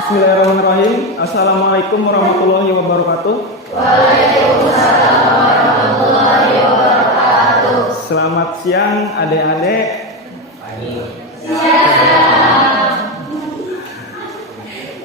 Bismillahirrahmanirrahim. Assalamualaikum warahmatullahi wabarakatuh. Waalaikumsalam warahmatullahi wabarakatuh. Selamat siang adik-adik.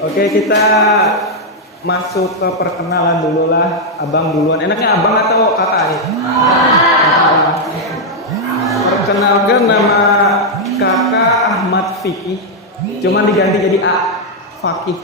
Oke, kita masuk ke perkenalan dulu lah. Abang duluan. Enaknya abang atau kakak nih? Perkenalkan, nama kakak Ahmad Fikih. Cuman diganti jadi A. Fakih.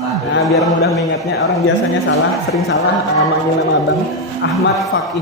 Nah, biar mudah mengingatnya. Orang biasanya sering salah manggil nama abang. Ahmad Fakih.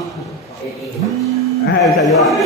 Bisa juga.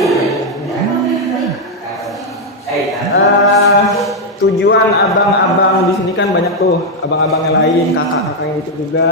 Tujuan abang-abang di sini kan banyak tuh, abang-abang yang lain, kakak-kakak yang itu juga.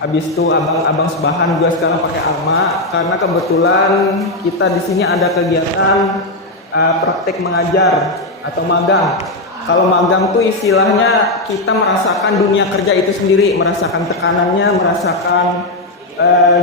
Habis itu abang-abang sebahan juga sekarang pakai alma karena kebetulan kita di sini ada kegiatan praktek mengajar atau magang. Kalau magang tuh istilahnya kita merasakan dunia kerja itu sendiri, merasakan tekanannya, merasakan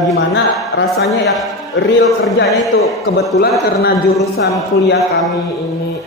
gimana rasanya ya real kerjanya itu. Kebetulan karena jurusan kuliah kami ini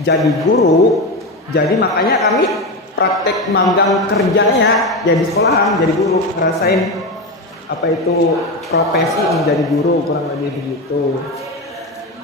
jadi guru, jadi makanya kami praktek magang kerjanya ya di sekolahan jadi guru, ngerasain apa itu profesi menjadi guru, kurang lebih begitu.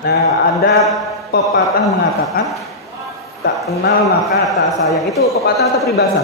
Nah, ada pepatah mengatakan tak kenal maka tak sayang. Itu pepatah atau peribahasa?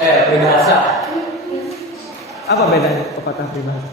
Peribahasa. Apa bedanya pepatah peribahasa?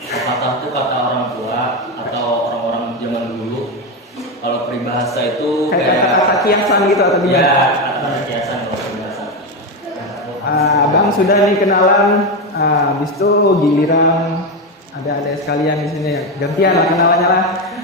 Pepatah itu kata orang tua atau orang-orang zaman dulu. Kalau peribahasa itu Kayak kata-kata kiasan gitu atau gimana? Ya, kata kiasan kalau peribahasa. Abang sudah nih kenalan. Habis itu giliran ada sekalian di sini ya. Gantian lah kenalannya lah.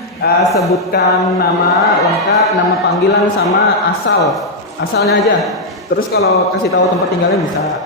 Sebutkan nama lengkap, nama panggilan sama asalnya aja. Terus kalau kasih tahu tempat tinggalnya bisa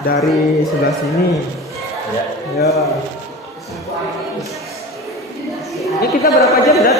dari sebelah sini. Ya. Ini kita berapa jam dah?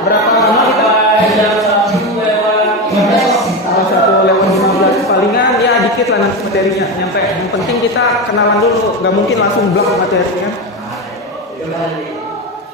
Berapa lama kita? Jam 1:15 palingan ya dikit lah nanti materinya nyampe. Yang penting kita kenalan dulu, nggak mungkin langsung blok materinya.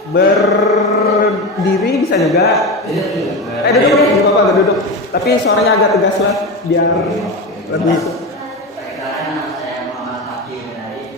Berdiri bisa juga. Duduk nih, gak apa-apa duduk. Tapi suaranya agak tegas lah biar lebih.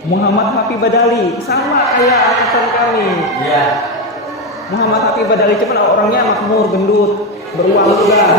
Muhammad Hafi Badali, sama kayak angkatan kami. Iya. Muhammad Hafi Badali cuman orangnya makmur, gendut, beruang juga.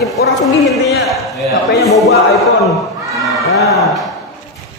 Ya, orang sugih intinya. HP-nya boba iPhone. Nah,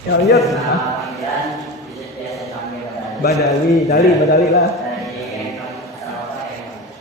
ya lanjut. Badali lah.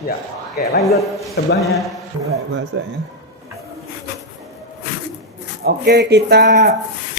Ya, oke lanjut sebelahnya bahasanya. Oke, kita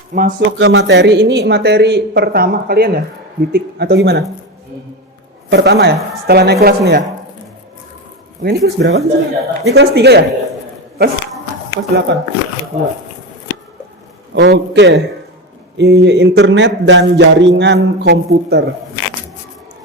masuk ke materi. Ini materi pertama kalian ya? Ditik atau gimana? Pertama ya? Setelah naik kelas nih ya? Ini kelas berapa sih? Ini kelas 3 ya? Kelas 8. Oke. Internet dan jaringan komputer.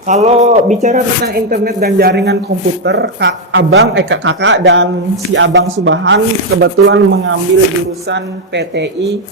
Kalau bicara tentang internet dan jaringan komputer, kakak dan si abang Subahan kebetulan mengambil jurusan PTI,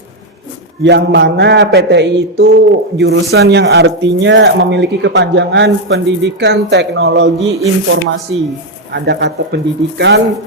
yang mana PTI itu jurusan yang artinya memiliki kepanjangan pendidikan teknologi informasi. Ada kata pendidikan,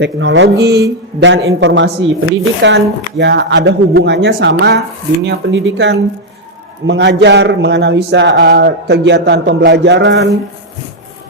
teknologi, dan informasi. Pendidikan ya ada hubungannya sama dunia pendidikan, mengajar, menganalisa kegiatan pembelajaran,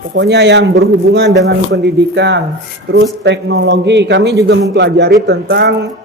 pokoknya yang berhubungan dengan pendidikan. Terus teknologi, kami juga mempelajari tentang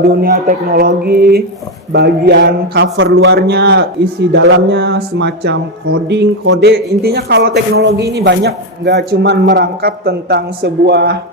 dunia teknologi, bagian cover luarnya, isi dalamnya, semacam coding, kode. Intinya kalau teknologi ini banyak, nggak cuman merangkap tentang sebuah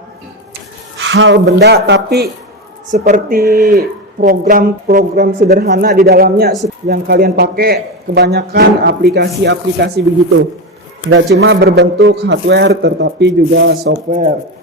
hal benda, tapi seperti program-program sederhana di dalamnya yang kalian pakai, kebanyakan aplikasi-aplikasi begitu. Nggak cuma berbentuk hardware, tetapi juga software.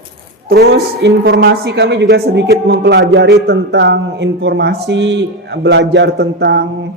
Terus informasi, kami juga sedikit mempelajari tentang informasi, belajar tentang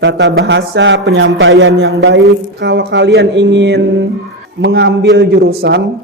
tata bahasa, penyampaian yang baik. Kalau kalian ingin mengambil jurusan,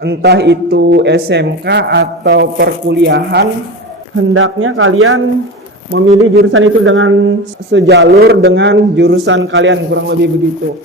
entah itu SMK atau perkuliahan, hendaknya kalian memilih jurusan itu dengan sejalur dengan jurusan kalian, kurang lebih begitu.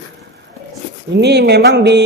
Ini memang di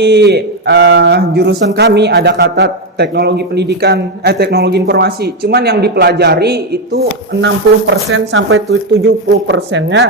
jurusan kami ada kata teknologi pendidikan, teknologi informasi. Cuman yang dipelajari itu 60% sampai 70%-nya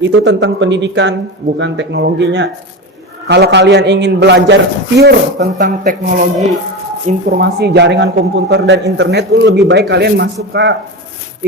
itu tentang pendidikan, bukan teknologinya. Kalau kalian ingin belajar pure tentang teknologi informasi, jaringan komputer dan internet, itu lebih baik kalian masuk ke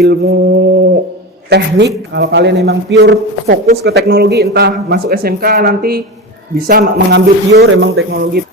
ilmu teknik. Kalau kalian memang pure fokus ke teknologi, entah masuk SMK nanti bisa mengambil pure emang teknologi.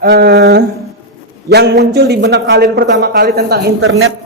Yang muncul di benak kalian pertama kali tentang internet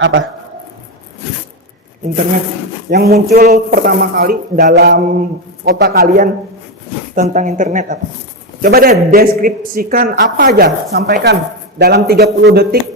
apa? Internet yang muncul pertama kali dalam otak kalian tentang internet apa? Coba deh deskripsikan apa aja, sampaikan dalam 30 detik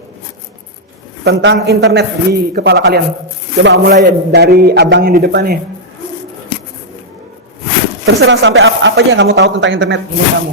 tentang internet di kepala kalian. Coba mulai dari abang yang di depan nih. Terserah sampai apa aja yang kamu tahu tentang internet menurut kamu.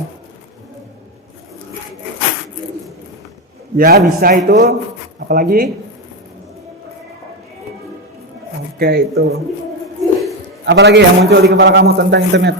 Ya bisa itu. Apalagi? Oke itu. Apalagi yang muncul di kepala kamu tentang internet?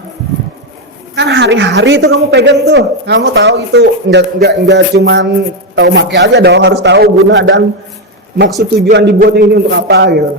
Kan hari-hari itu kamu pegang tuh. Kamu tahu itu nggak cuman tahu make aja dong, harus tahu guna dan maksud tujuan dibuatnya ini untuk apa gitu.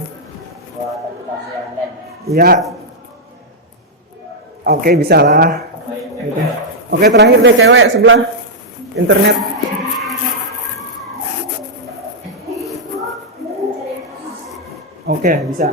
Ya. Oke, bisa lah. Oke, terakhir deh cewek sebelah internet. Oke, bisa.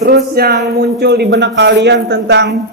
Terus yang muncul di benak kalian tentang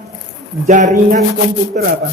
jaringan komputer apa?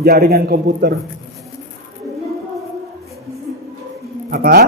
Jaringan komputer. Apa?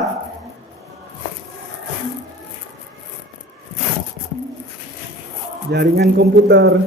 Jaringan komputer.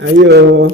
Ayo.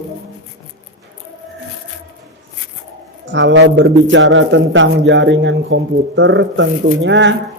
Kalau berbicara tentang jaringan komputer, tentunya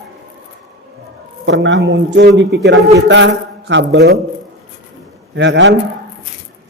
pernah muncul di pikiran kita kabel, ya kan?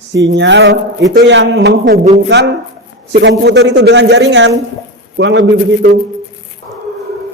Sinyal itu yang menghubungkan si komputer itu dengan jaringan, kurang lebih begitu.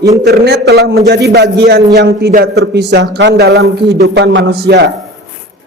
Internet telah menjadi bagian yang tidak terpisahkan dalam kehidupan manusia.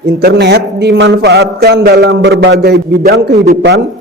Internet dimanfaatkan dalam berbagai bidang kehidupan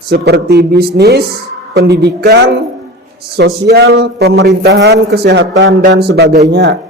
seperti bisnis, pendidikan, sosial, pemerintahan, kesehatan, dan sebagainya.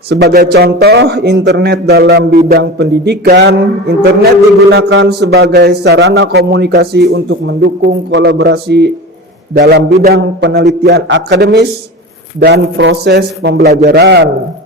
Sebagai contoh, internet dalam bidang pendidikan, internet digunakan sebagai sarana komunikasi untuk mendukung kolaborasi dalam bidang penelitian akademis dan proses pembelajaran.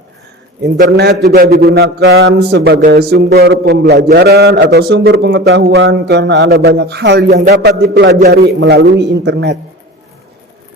Internet juga digunakan sebagai sumber pembelajaran atau sumber pengetahuan karena ada banyak hal yang dapat dipelajari melalui internet.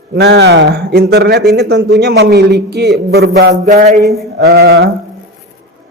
Nah, internet ini tentunya memiliki berbagai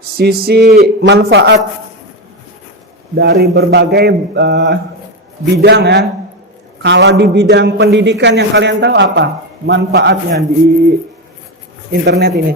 sisi manfaat dari berbagai bidang ya. Kalau di bidang pendidikan yang kalian tahu apa manfaatnya di internet ini?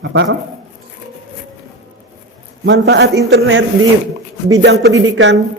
Apa kok? Manfaat internet di bidang pendidikan?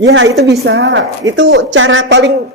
Ya itu bisa. Itu cara paling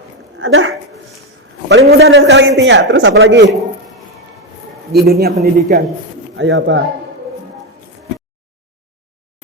mudah dan sekarang intinya. Terus apa lagi di dunia pendidikan? Ayo apa?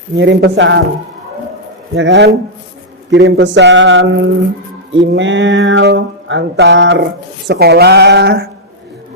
Ngirim pesan, ya kan? Kirim pesan email antar sekolah,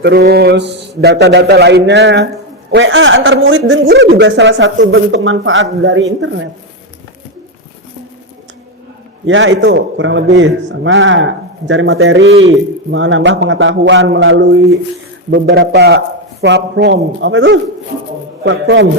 terus data-data lainnya, WA antar murid dan guru juga salah satu bentuk manfaat dari internet. Ya itu kurang lebih sama, mencari materi, menambah pengetahuan melalui beberapa platform. Apa itu? Platform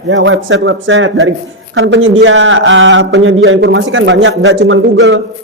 ya, website dari kan penyedia informasi kan banyak, nggak cuma Google.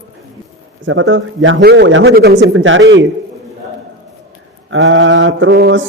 Siapa tuh? Yahoo juga mesin pencari. Terus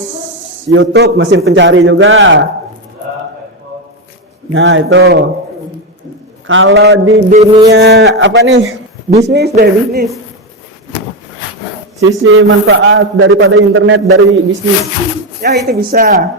YouTube mesin pencari juga. Nah itu. Kalau di dunia apa nih? Bisnis. Sisi manfaat daripada internet dari bisnis. Ya itu bisa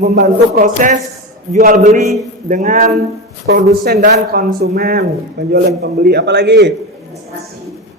membantu proses jual beli dengan produsen dan konsumen, penjualan pembeli, apalagi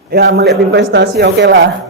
ya melihat investasi, oke lah.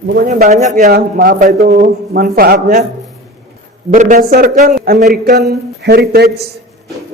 Pokoknya banyak ya, apa itu manfaatnya. Berdasarkan American Heritage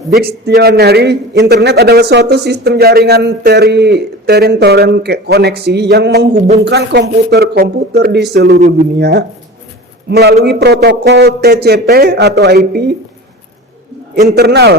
Dictionary, internet adalah suatu sistem jaringan torrent koneksi yang menghubungkan komputer-komputer di seluruh dunia melalui protokol TCP atau IP. Internal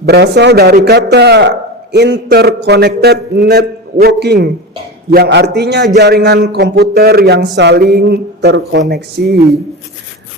berasal dari kata interconnected networking yang artinya jaringan komputer yang saling terkoneksi.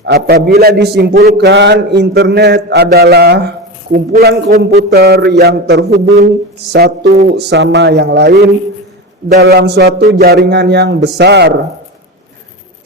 Apabila disimpulkan, internet adalah kumpulan komputer yang terhubung satu sama yang lain dalam suatu jaringan yang besar.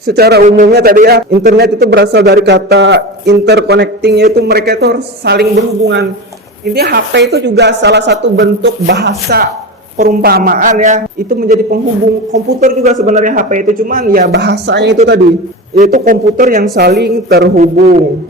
Secara umumnya tadi ya, internet itu berasal dari kata interconnecting, yaitu mereka itu saling berhubungan. Intinya HP itu juga salah satu bentuk bahasa perumpamaan ya, itu menjadi penghubung. Komputer juga sebenarnya HP itu, cuman ya bahasanya itu tadi, yaitu komputer yang saling terhubung.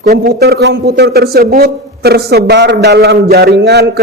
Komputer-komputer tersebut tersebar dalam jaringan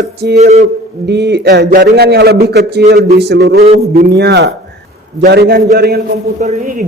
jaringan yang lebih kecil di seluruh dunia. Jaringan-jaringan komputer ini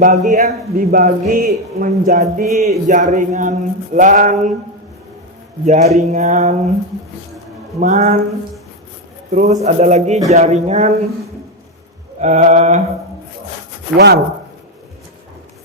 dibagi menjadi jaringan LAN, jaringan MAN, terus ada lagi jaringan WAN.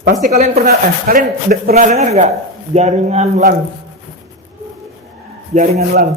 Pasti kalian pernah dengar nggak jaringan LAN? Jaringan LAN.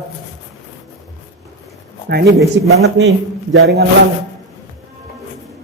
Nah, ini basic banget nih, jaringan LAN.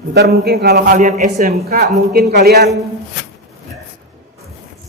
Ntar mungkin kalau kalian SMK, mungkin kalian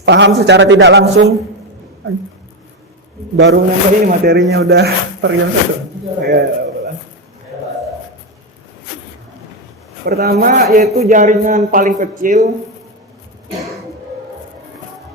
paham secara tidak langsung. Baru nonton ini materinya udah per jam 1. Pertama yaitu jaringan paling kecil,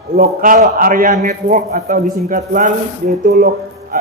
local area network atau disingkat LAN,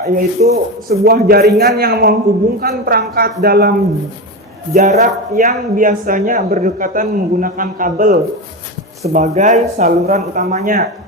yaitu sebuah jaringan yang menghubungkan perangkat dalam jarak yang biasanya berdekatan menggunakan kabel sebagai saluran utamanya.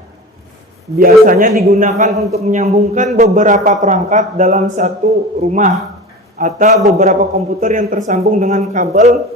Biasanya digunakan untuk menyambungkan beberapa perangkat dalam satu rumah atau beberapa komputer yang tersambung dengan kabel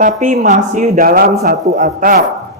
tapi masih dalam satu atap.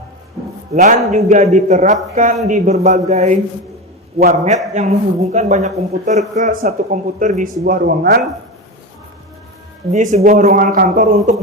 LAN juga diterapkan di berbagai warnet yang menghubungkan banyak komputer ke satu komputer di sebuah ruangan kantor untuk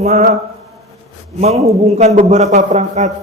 menghubungkan beberapa perangkat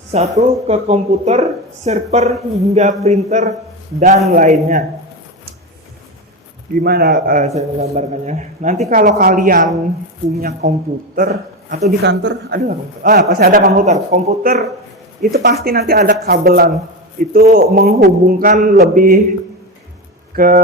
satu ke komputer, server hingga printer dan lainnya. Gimana saya menggambarkannya? Nanti kalau kalian punya komputer atau di kantor ada komputer. Pasti ada komputer. Komputer itu pasti nanti ada kabelan. Itu menghubungkan lebih ke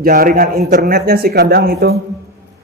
jaringan internetnya sih kadang itu.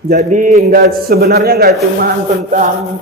Jadi sebenarnya nggak cuma tentang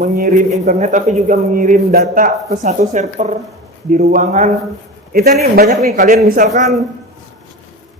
mengirim internet, tapi juga mengirim data ke satu server di ruangan. Itu nih banyak nih, kalian misalkan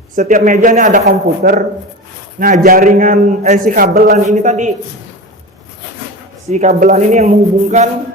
setiap meja nih ada komputer. Nah, jaringan si kabelan ini tadi, si kabelan ini yang menghubungkan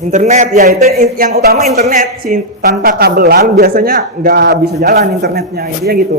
internet ya, itu yang utama internet. Tanpa kabelan biasanya nggak bisa jalan internetnya, intinya gitu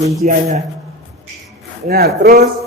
kunciannya. Nah, terus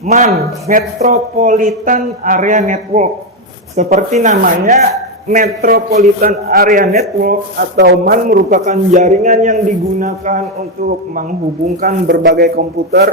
MAN, Metropolitan Area Network. Seperti namanya, Metropolitan Area Network atau MAN merupakan jaringan yang digunakan untuk menghubungkan berbagai komputer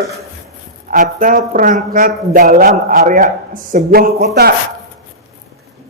atau perangkat dalam area sebuah kota.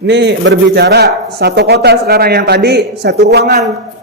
Ini berbicara satu kota sekarang, yang tadi satu ruangan,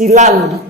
LAN.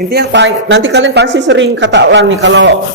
Intinya nanti kalian pasti sering kata LAN nih kalau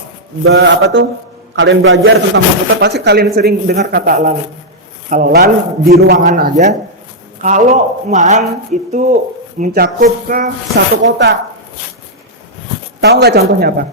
kalian belajar tentang komputer, pasti kalian sering dengar kata LAN. Kalau LAN di ruangan aja. Kalau MAN itu mencakup ke satu kota. Tahu nggak contohnya apa?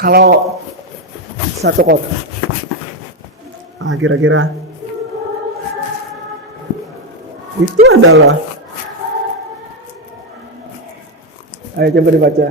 Kalau satu kota. Kira-kira itu adalah. Ayo coba dibaca.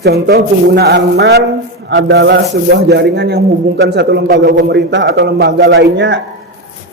Contoh penggunaan MAN adalah sebuah jaringan yang menghubungkan satu lembaga pemerintah atau lembaga lainnya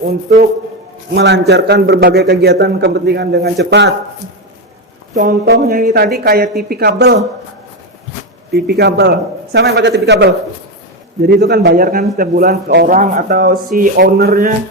untuk melancarkan berbagai kegiatan kepentingan dengan cepat. Contohnya ini tadi kayak TV kabel. TV kabel. Sama yang pakai TV kabel. Jadi itu kan bayar kan setiap bulan ke orang atau si ownernya.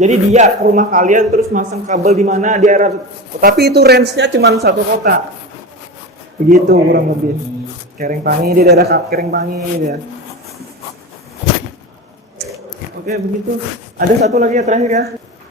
Jadi dia ke rumah kalian terus masang kabel di mana di area. Tapi itu range-nya cuma satu kota. Begitu kurang lebih. Kerengpangi di daerah Kerengpangi dia. Oke, begitu. Ada satu lagi ya terakhir ya.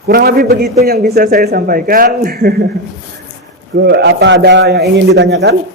Kurang lebih begitu yang bisa saya sampaikan. Apa ada yang ingin ditanyakan?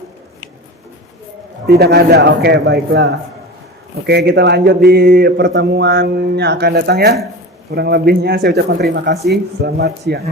Tidak ada. Oke, baiklah. Oke, kita lanjut di pertemuan yang akan datang ya. Kurang lebihnya saya ucapkan terima kasih. Selamat siang.